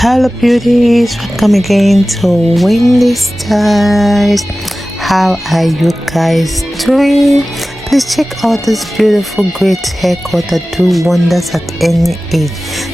Hello beauties, welcome again to Wendy Styles. How are you guys doing? Please check out this beautiful great haircut that do wonders at any age.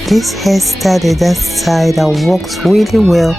This hairstyle is that side that works really well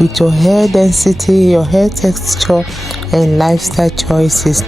with your hair density, your hair texture and lifestyle choices.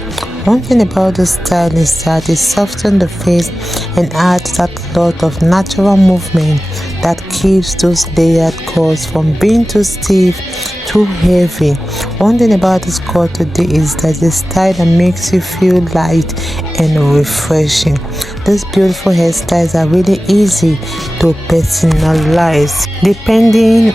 One thing about this style is that it softens the face and adds that lot of natural movement that keeps those layered curls from being too stiff, too heavy. One thing about this cut today is that the style that makes you feel light and refreshing. These beautiful hairstyles are really easy to personalize depending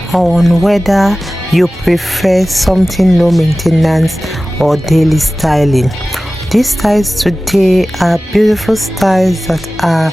on whether you prefer something low maintenance or daily styling. These styles today are beautiful styles that are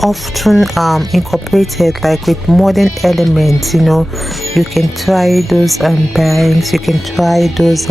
often incorporated like with modern elements. You can try those bangs, you can try those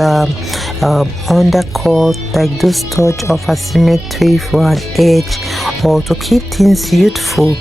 undercut, like those touch of asymmetry for an edge, or to keep things youthful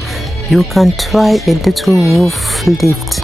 you can try a little roof lift,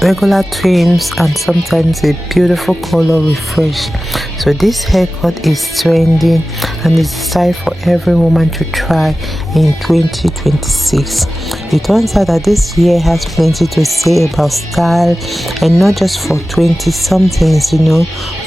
regular trims, and sometimes a beautiful color refresh. So this haircut is trending and is style for every woman to try in 2026. It turns out that this year has plenty to say about style, and not just for 20 somethings,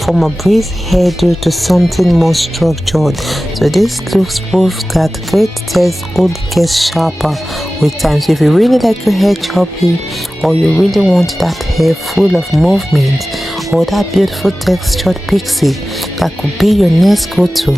from a breeze hairdo to something more structured. So this looks proof that great taste only gets sharper with time. So if you really like your hair choppy, or you really want that hair full of movement, or that beautiful textured pixie that could be your next go-to,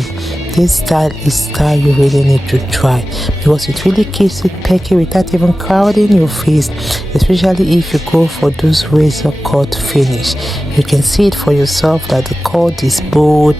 this style is style you really need to try, because it really keeps it perky without even crowding your face, especially if you go for those razor cut finish. You can see it for yourself that the cut is bold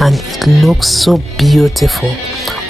and it looks so beautiful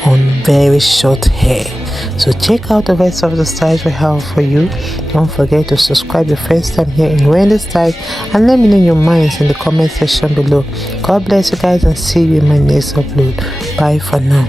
on very short hair. So check out the rest of the styles we have for you. Don't forget to subscribe the first time here in Wendy Styles, and let me know your minds in the comment section below. God bless you guys, and see you in my next upload. Bye for now.